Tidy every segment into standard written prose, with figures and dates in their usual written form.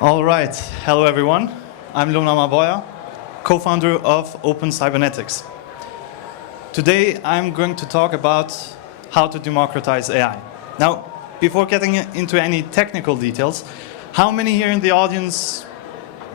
All right. Hello, everyone. I'm Lum Ramabaja, co-founder of Open Cybernetics. Today, I'm going to talk about how to democratize AI. Now, before getting into any technical details, how many here in the audience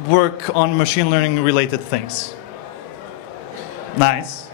work on machine learning related things? Nice.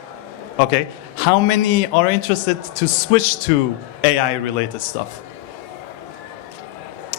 Okay. How many are interested to switch to AI related stuff?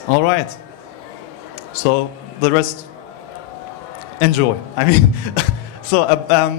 All right. So the rest, enjoy.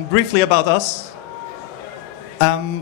Briefly about us.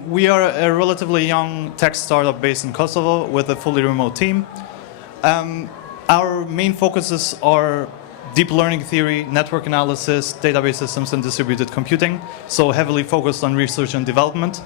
We are a relatively young tech startup based in Kosovo with a fully remote team. Our main focuses are deep learning theory, network analysis, database systems, and distributed computing, so heavily focused on research and development.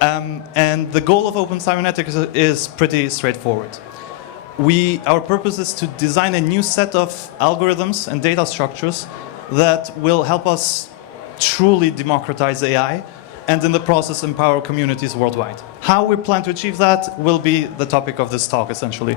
And the goal of Open Cybernetics is pretty straightforward. Our purpose is to design a new set of algorithms and data structures that will help us truly democratize AI and in the process empower communities worldwide. How we plan to achieve that will be the topic of this talk, essentially.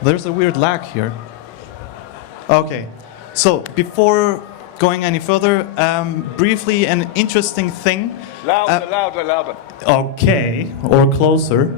There's a weird lag here. Okay, so before going any further, briefly an interesting thing. Louder. Okay, or closer.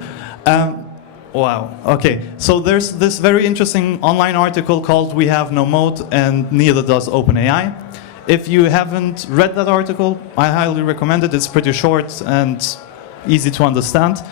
Wow, okay. So there's this very interesting online article called We Have No Moat and Neither Does OpenAI. If you haven't read that article, I highly recommend it. It's pretty short and easy to understand.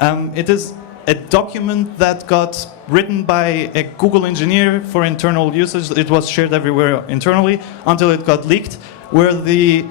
It is a document that got written by a Google engineer for internal usage. It was shared everywhere internally until it got leaked, where the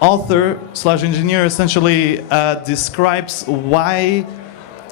author/engineer essentially describes why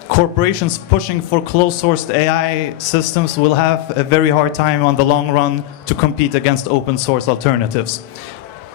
corporations pushing for closed-sourced AI systems will have a very hard time on the long run to compete against open-source alternatives.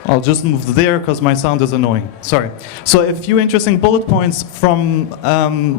I'll just move there because my sound is annoying. Sorry. So a few interesting bullet points from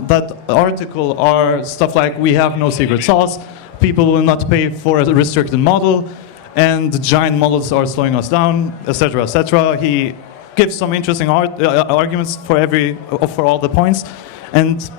that article are stuff like we have no secret sauce, people will not pay for a restricted model, and giant models are slowing us down, etc., etc. He gives some interesting arguments for all the points, and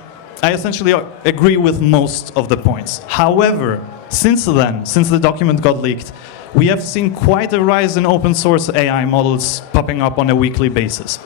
I essentially agree with most of the points. However, since the document got leaked, we have seen quite a rise in open source AI models popping up on a weekly basis.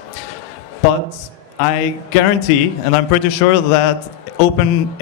But I guarantee, and I'm pretty sure that open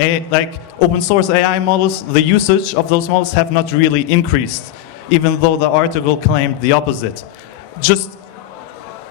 source AI models, the usage of those models have not really increased, even though the article claimed the opposite. Just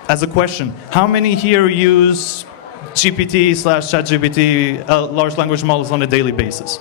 as a question, how many here use GPT/ChatGPT, large language models on a daily basis?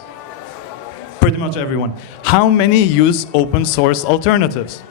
Pretty much everyone. How many use open source alternatives?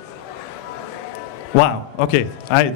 Wow, okay,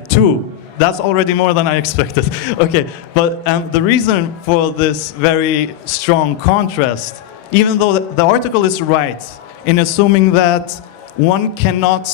2. That's already more than I expected. Okay, but the reason for this very strong contrast, even though the article is right in assuming that one cannot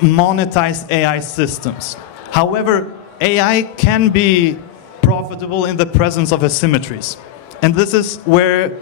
monetize AI systems. However, AI can be profitable in the presence of asymmetries. And this is where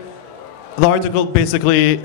the article basically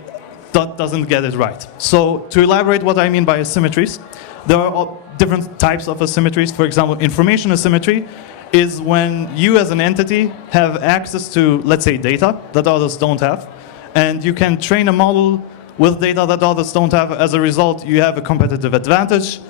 doesn't get it right. So to elaborate what I mean by asymmetries, there are different types of asymmetries. For example, information asymmetry is when you as an entity have access to, let's say, data that others don't have. And you can train a model with data that others don't have. As a result, you have a competitive advantage.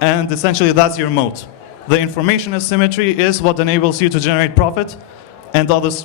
And essentially, that's your moat. The information asymmetry is what enables you to generate profit, and others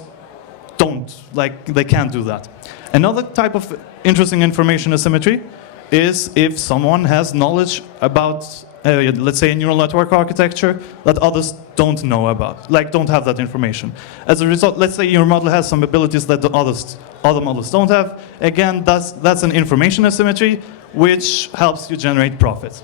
don't, they can't do that. Another type of interesting information asymmetry is if someone has knowledge about, let's say, a neural network architecture that others don't know about, don't have that information. As a result, let's say your model has some abilities that other models don't have. Again, that's an information asymmetry, which helps you generate profit.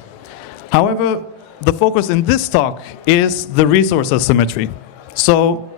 However, the focus in this talk is the resource asymmetry. So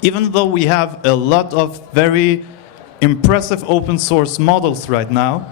even though we have a lot of very impressive open source models right now,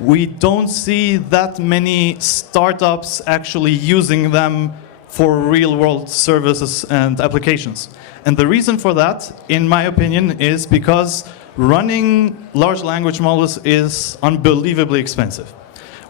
we don't see that many startups actually using them for real world services and applications. And the reason for that, in my opinion, is because running large language models is unbelievably expensive.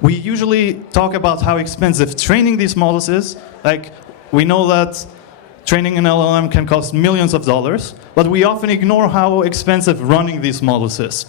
We usually talk about how expensive training these models is. We know that training an LLM can cost millions of dollars, but we often ignore how expensive running these models is.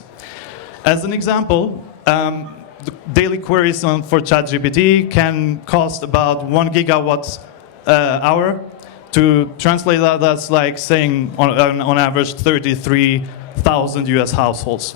As an example, the daily queries for ChatGPT can cost about 1 gigawatt hour. To translate that, that's like saying on average 33,000 US households,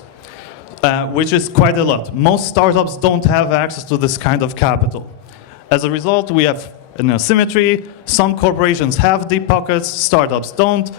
which is quite a lot. Most startups don't have access to this kind of capital. As a result, we have an asymmetry. Some corporations have deep pockets, startups don't,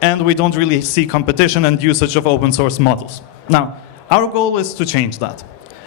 and we don't really see competition and usage of open source models. Now, our goal is to change that.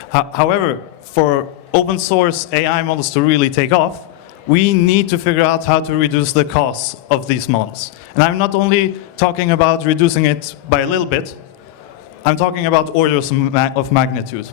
However, for open source AI models to really take off, we need to figure out how to reduce the costs of these models. And I'm not only talking about reducing it by a little bit, I'm talking about orders of magnitude.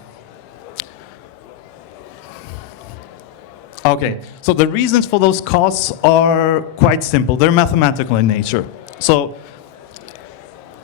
Okay, so the reasons for those costs are quite simple. They're mathematical in nature. So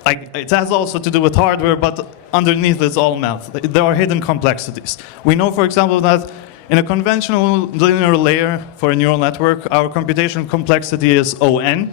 it has also to do with hardware, but underneath it's all math. There are hidden complexities. We know, for example, that in a conventional linear layer for a neural network, our computation complexity is ON.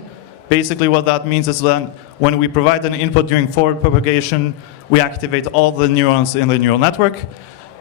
Basically what that means is that when we provide an input during forward propagation, we activate all the neurons in the neural network.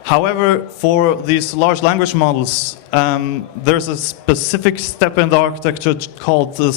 However, for these large language models, there's a specific step in the architecture called the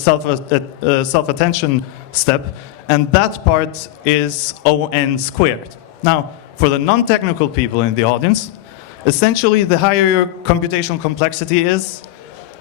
self-attention step, and that part is ON squared. Now, for the non-technical people in the audience, essentially the higher your computational complexity is,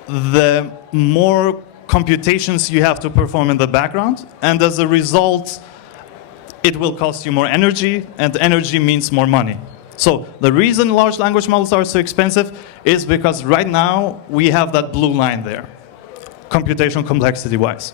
the more computations you have to perform in the background, and as a result, it will cost you more energy, and energy means more money. So the reason large language models are so expensive is because right now we have that blue line there, computational complexity-wise.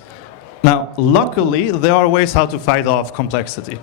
Now, luckily, there are ways how to fight off complexity.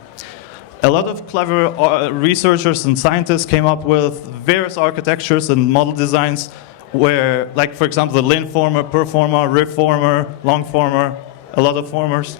A lot of clever researchers and scientists came up with various architectures and model designs where, like, for example, the lin former, per former, riff former, long former, a lot of formers,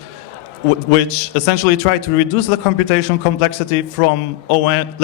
which essentially try to reduce the computational complexity from ON,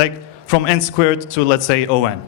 from n squared to, let's say, ON.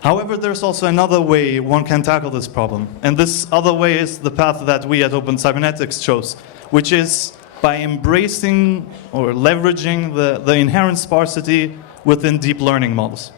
However, there's also another way one can tackle this problem. And this other way is the path that we at Open Cybernetics chose, which is by embracing or leveraging the inherent sparsity within deep learning models.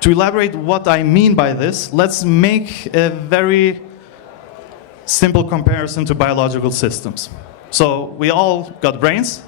To elaborate what I mean by this, let's make a very simple comparison to biological systems. So we all got brains,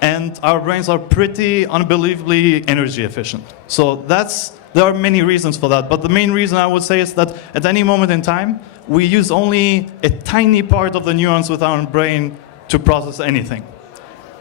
and our brains are pretty unbelievably energy efficient. So there are many reasons for that, but the main reason I would say is that at any moment in time, we use only a tiny part of the neurons with our brain to process anything.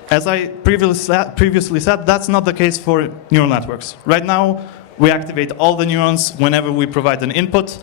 As I previously said, that's not the case for neural networks. Right now, we activate all the neurons whenever we provide an input,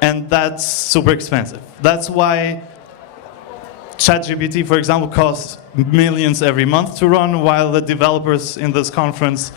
and that's super expensive. That's why ChatGPT, for example, costs millions every month to run, while the developers in this conference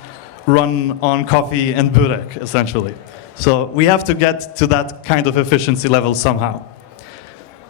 run on coffee and burek, essentially. So we have to get to that kind of efficiency level somehow.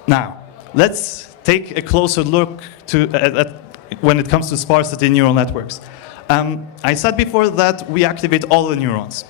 Now, let's take a closer look at when it comes to sparsity in neural networks. I said before that we activate all the neurons.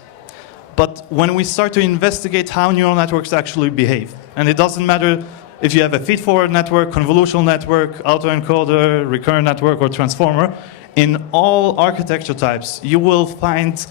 But when we start to investigate how neural networks actually behave, and it doesn't matter if you have a feed-forward network, convolutional network, autoencoder, recurrent network, or transformer, in all architecture types, you will find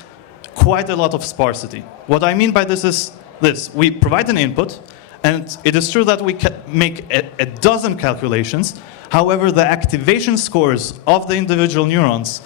quite a lot of sparsity. What I mean by this is this. We provide an input, and it is true that we can make a dozen calculations. However, the activation scores of the individual neurons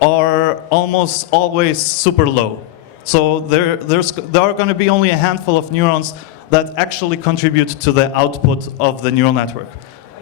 are almost always super low. So there are going to be only a handful of neurons that actually contribute to the output of the neural network.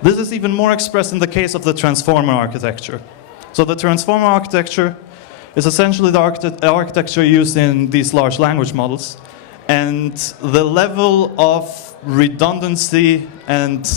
This is even more expressed in the case of the transformer architecture. So the transformer architecture is essentially the architecture used in these large language models. And the level of redundancy and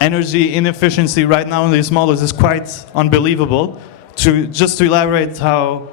energy inefficiency right now in these models is quite unbelievable. Just to elaborate how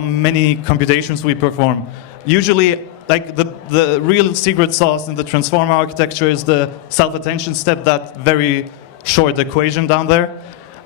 many computations we perform. Usually, like the real secret sauce in the transformer architecture is the self-attention step, that very short equation down there.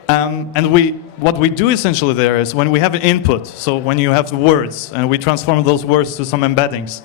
And what we do essentially there is when we have an input, so when you have words, and we transform those words to some embeddings,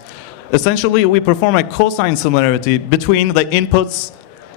essentially we perform a cosine similarity between the inputs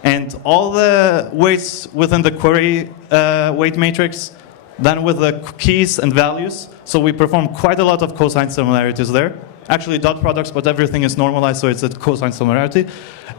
and all the weights within the query weight matrix then with the keys and values. So we perform quite a lot of cosine similarities there. Actually dot products, but everything is normalized, so it's a cosine similarity.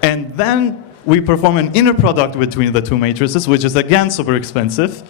And then we perform an inner product between the two matrices, which is again super expensive.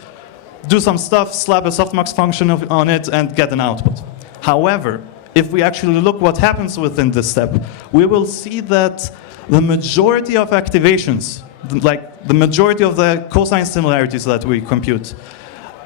Do some stuff, slap a softmax function on it, and get an output. However, if we actually look what happens within this step, we will see that the majority of activations, like the majority of the cosine similarities that we compute,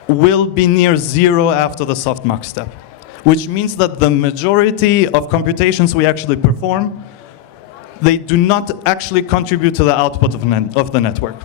will be near zero after the softmax step, which means that the majority of computations we actually perform, they do not actually contribute to the output of the network.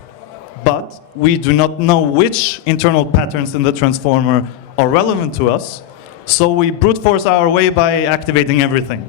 But we do not know which internal patterns in the transformer are relevant to us, so we brute force our way by activating everything.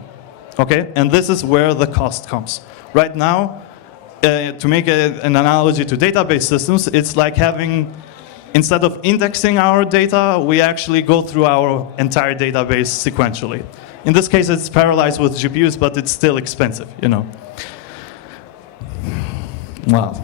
Okay? And this is where the cost comes. Right now, to make an analogy to database systems, it's like having, instead of indexing our data, we actually go through our entire database sequentially. In this case, it's parallelized with GPUs, but it's still expensive, you know. Wow.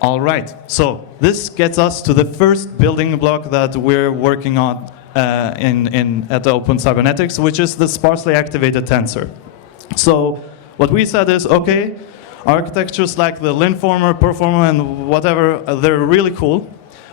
All right, so this gets us to the first building block that we're working on at the Open Cybernetics, which is the sparsely activated tensor. So what we said is, okay, architectures like the linformer, performer, and whatever, they're really cool,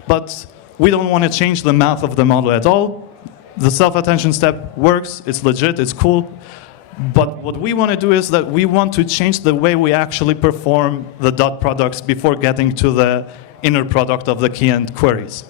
but we don't want to change the math of the model at all. The self-attention step works, it's legit, it's cool. But what we want to do is that we want to change the way we actually perform the dot products before getting to the inner product of the key and queries.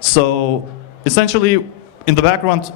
So essentially, in the background,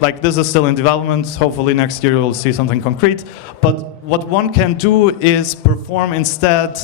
like this is still in development. Hopefully next year we'll see something concrete. But what one can do is perform instead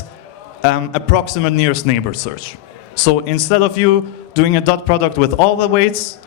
approximate nearest neighbor search. So instead of you doing a dot product with all the weights,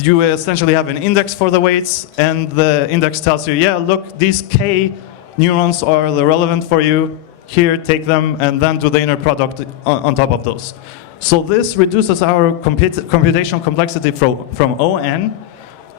you essentially have an index for the weights, and the index tells you, yeah, look, these K neurons are the relevant for you. Here, take them, and then do the inner product on top of those. So this reduces our computational complexity from O(n)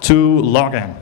to log n,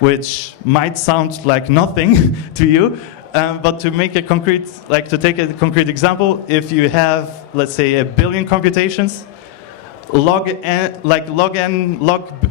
which might sound like nothing to you, but to make a concrete, like to take a concrete example, if you have, let's say, 1 billion computations, log a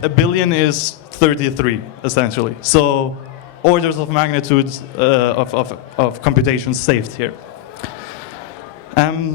billion is 33, essentially. So orders of magnitude of computations saved here.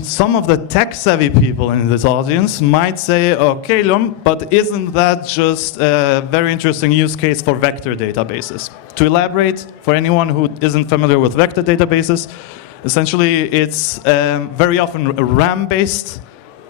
Some of the tech-savvy people in this audience might say, okay, Lum, but isn't that just a very interesting use case for vector databases? To elaborate, for anyone who isn't familiar with vector databases, essentially it's very often a RAM-based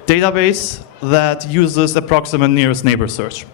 database that uses approximate nearest neighbor search.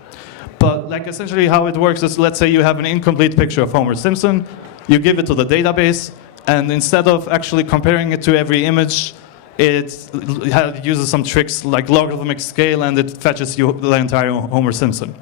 But like essentially how it works is, let's say you have an incomplete picture of Homer Simpson, you give it to the database, and instead of actually comparing it to every image, it uses some tricks like logarithmic scale, and it fetches you the entire Homer Simpson.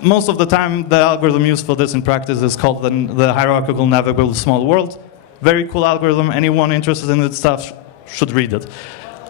Most of the time, the algorithm used for this in practice is called the hierarchical navigable small world. Very cool algorithm. Anyone interested in this stuff should read it.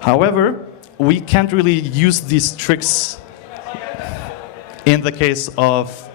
However, we can't really use these tricks in the case of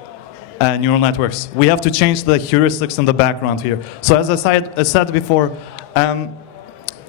neural networks. We have to change the heuristics in the background here. So as I said before,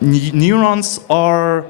neurons are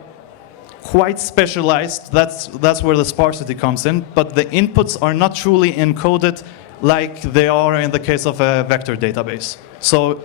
quite specialized. That's where the sparsity comes in. But the inputs are not truly encoded like they are in the case of a vector database. So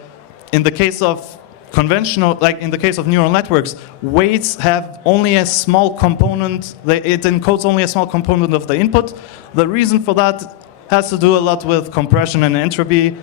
in the case of conventional, like in the case of neural networks, weights have only a small component. It encodes only a small component of the input. The reason for that has to do a lot with compression and entropy,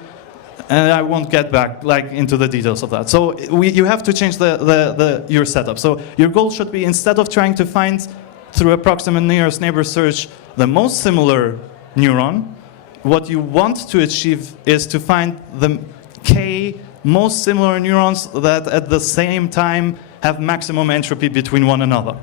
and I won't get back into the details of that. So you have to change your setup. So your goal should be, instead of trying to find through approximate nearest neighbor search the most similar neuron, what you want to achieve is to find the K most similar neurons that at the same time have maximum entropy between one another.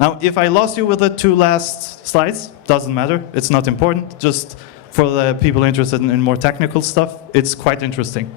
Now, if I lost you with the two last slides, doesn't matter, it's not important, just for the people interested in more technical stuff, it's quite interesting.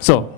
So,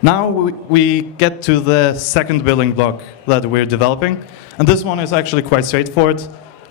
now we get to the second building block that we're developing, and this one is actually quite straightforward,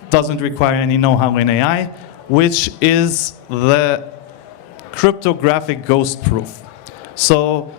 doesn't require any know-how in AI, which is the cryptographic ghost proof. So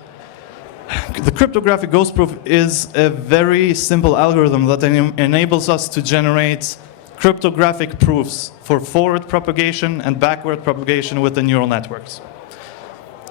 The cryptographic ghost proof is a very simple algorithm that enables us to generate cryptographic proofs for forward propagation and backward propagation with the neural networks.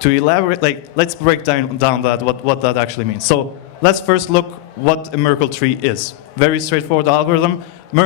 To elaborate, let's break down that, what that actually means. So let's first look what a Merkle tree is. Very straightforward algorithm.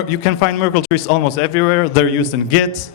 You can find Merkle trees almost everywhere. They're used in Git,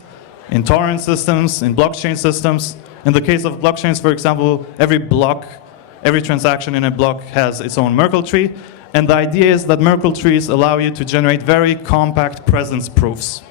in torrent systems, in blockchain systems. In the case of blockchains, for example, every transaction in a block has its own Merkle tree. And the idea is that Merkle trees allow you to generate very compact presence proofs.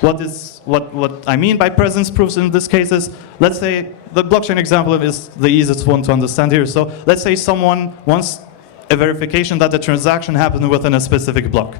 What I mean by presence proofs in this case is, let's say, the blockchain example is the easiest one to understand here. So let's say someone wants a verification that the transaction happened within a specific block.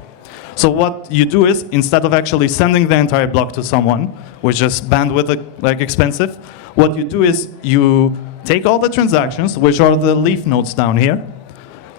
So what you do is, instead of actually sending the entire block to someone, which is bandwidth expensive, what you do is you take all the transactions, which are the leaf nodes down here,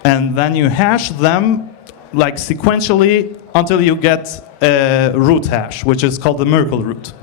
and then you hash them sequentially until you get a root hash, which is called the Merkle root.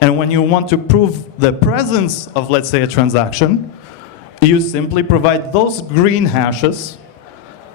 And when you want to prove the presence of, let's say, a transaction, you simply provide those green hashes,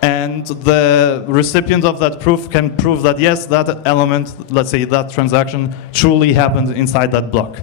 and the recipient of that proof can prove that, yes, that element, let's say that transaction, truly happened inside that block.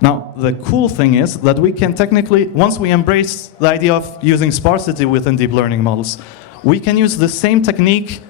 Now, the cool thing is that we can technically, once we embrace the idea of using sparsity within deep learning models, we can use the same technique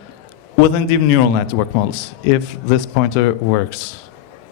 within deep neural network models, if this pointer works.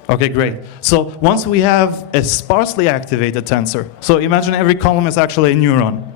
Okay, great. So once we have a sparsely activated tensor, so imagine every column is actually a neuron.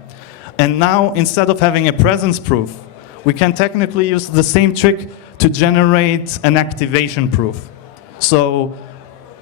And now, instead of having a presence proof, we can technically use the same trick to generate an activation proof. So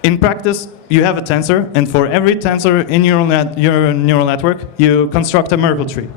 in practice, you have a tensor, and for every tensor in your neural network, you construct a Merkle tree.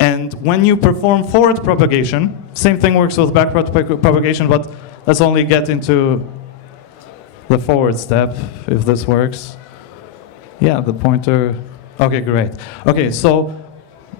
And when you perform forward propagation, same thing works with backward propagation, but let's only get into the forward step, if this works. Yeah, the pointer. Okay, great. Okay, so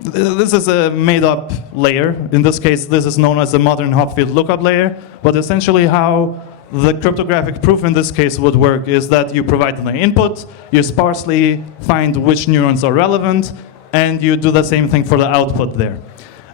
this is a made-up layer. In this case, this is known as the modern Hopfield lookup layer, but essentially how the cryptographic proof in this case would work is that you provide the input, you sparsely find which neurons are relevant, and you do the same thing for the output there.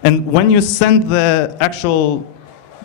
And when you send the actual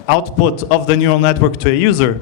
output of the neural network to a user,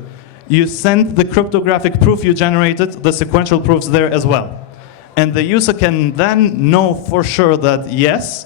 you send the cryptographic proof you generated, the sequential proofs there as well. And the user can then know for sure that, yes,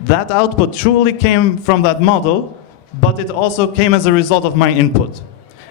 that output truly came from that model, but it also came as a result of my input.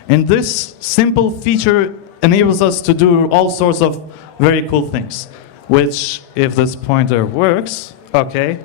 And this simple feature enables us to do all sorts of very cool things, which, if this pointer works, okay,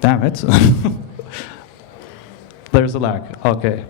damn it, there's a lag, okay.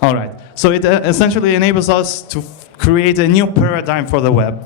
All right, so it essentially enables us to create a new paradigm for the web.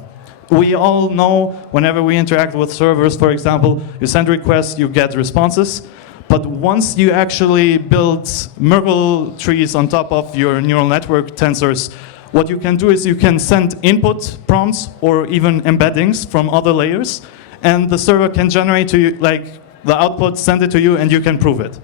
We all know whenever we interact with servers, for example, you send requests, you get responses. But once you actually build Merkle trees on top of your neural network tensors, what you can do is you can send input prompts or even embeddings from other layers, and the server can generate to you, the output, send it to you, and you can prove it.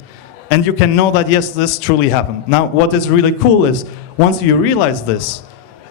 And you can know that, yes, this truly happened. Now, what is really cool is, once you realize this,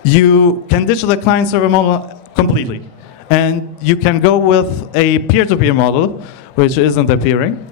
you can ditch the client-server model completely. And you can go with a peer-to-peer model, which isn't appearing.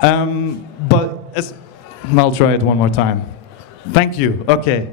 I'll try it one more time. Thank you. Okay,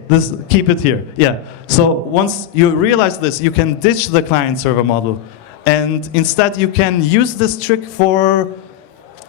keep it here. Yeah. So once you realize this, you can ditch the client-server model, and instead you can use this trick for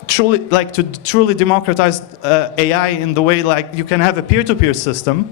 to truly democratize AI in the way you can have a peer-to-peer system,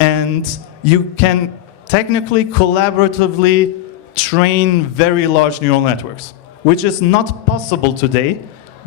and you can technically collaboratively train very large neural networks, which is not possible today,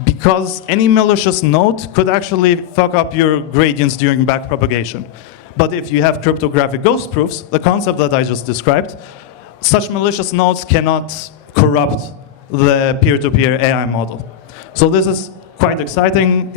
because any malicious node could actually fuck up your gradients during backpropagation. But if you have cryptographic ghost proofs, the concept that I just described, such malicious nodes cannot corrupt the peer-to-peer AI model. So this is quite exciting.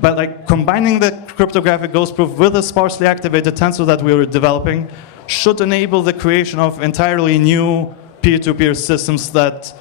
But combining the cryptographic ghost proof with a sparsely activated tensor that we were developing should enable the creation of entirely new peer-to-peer systems that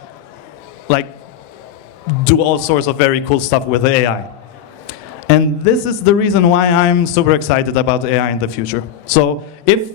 do all sorts of very cool stuff with AI. And this is the reason why I'm super excited about AI in the future. So if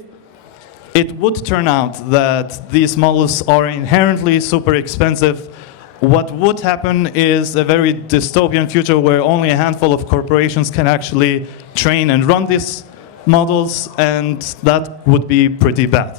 it would turn out that these models are inherently super expensive, what would happen is a very dystopian future where only a handful of corporations can actually train and run these models, and that would be pretty bad.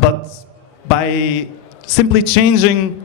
But by simply changing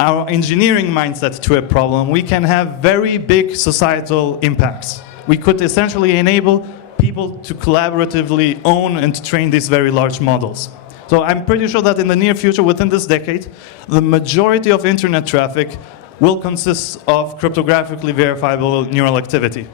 our engineering mindset to a problem, we can have very big societal impacts. We could essentially enable people to collaboratively own and to train these very large models. So I'm pretty sure that in the near future, within this decade, the majority of internet traffic will consist of cryptographically verifiable neural activity.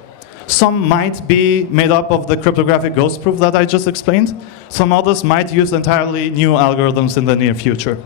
Some might be made up of the cryptographic ghost proof that I just explained. Some others might use entirely new algorithms in the near future.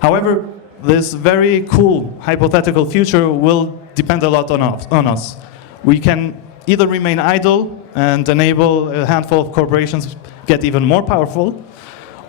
However, this very cool hypothetical future will depend a lot on us. We can either remain idle and enable a handful of corporations get even more powerful,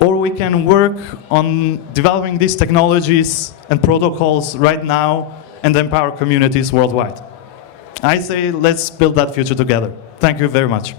or we can work on developing these technologies and protocols right now and empower communities worldwide. I say let's build that future together. Thank you very much.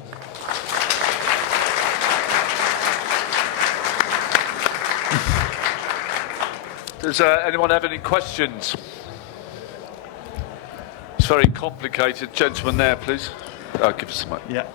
Does anyone have any questions? It's very complicated. Gentleman there, please. Give us a mic. Yeah.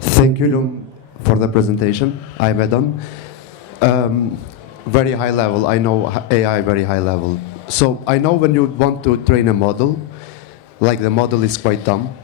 Thank you, Lum, for the presentation. I'm Adam. Very high level. I know AI very high level. So I know when you want to train a model, like the model is quite dumb,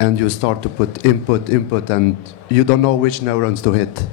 and you start to put input, and you don't know which neurons to hit.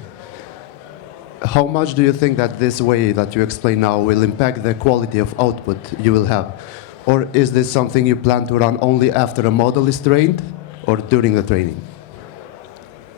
How much do you think that this way that you explain now will impact the quality of output you will have? Or is this something you plan to run only after a model is trained or during the training?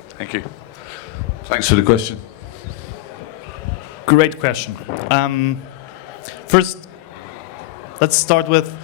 Thank you. Thanks for the question. Great question. First, let's start with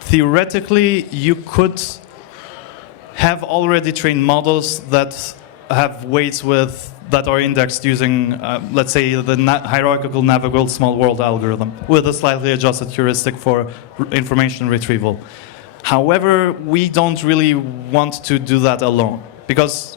theoretically, you could have already trained models that have weights that are indexed using, let's say, the hierarchical navigable small world algorithm with a slightly adjusted heuristic for information retrieval. However, we don't really want to do that alone, because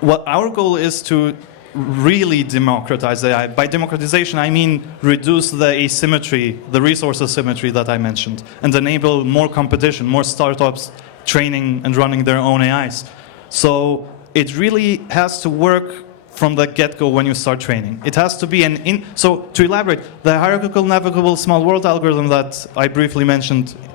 what our goal is to really democratize AI. By democratization, I mean reduce the asymmetry, the resource asymmetry that I mentioned, and enable more competition, more startups training and running their own AIs. So it really has to work from the get-go when you start training. It has to be so to elaborate, the hierarchical navigable small world algorithm that I briefly mentioned,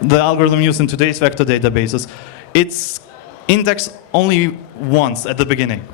the algorithm used in today's vector databases, it's indexed only once at the beginning.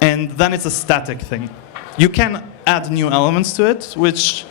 And then it's a static thing. You can add new elements to it, which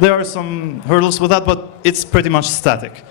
there are some hurdles with that, but it's pretty much static.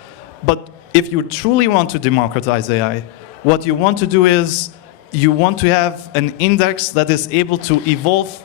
But if you truly want to democratize AI, what you want to do is you want to have an index that is able to evolve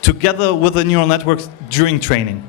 together with the neural network during training.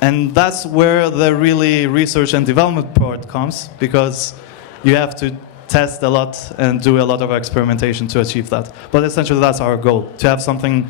And that's where the really research and development part comes, because you have to test a lot and do a lot of experimentation to achieve that. But essentially that's our goal, to have something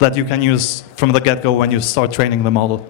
that you can use from the get-go when you start training the model.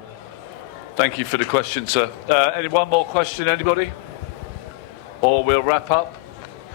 Thank you for the question, sir. One more question, anybody? Or we'll wrap up.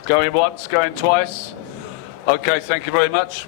Going once, going twice. Okay, thank you very much.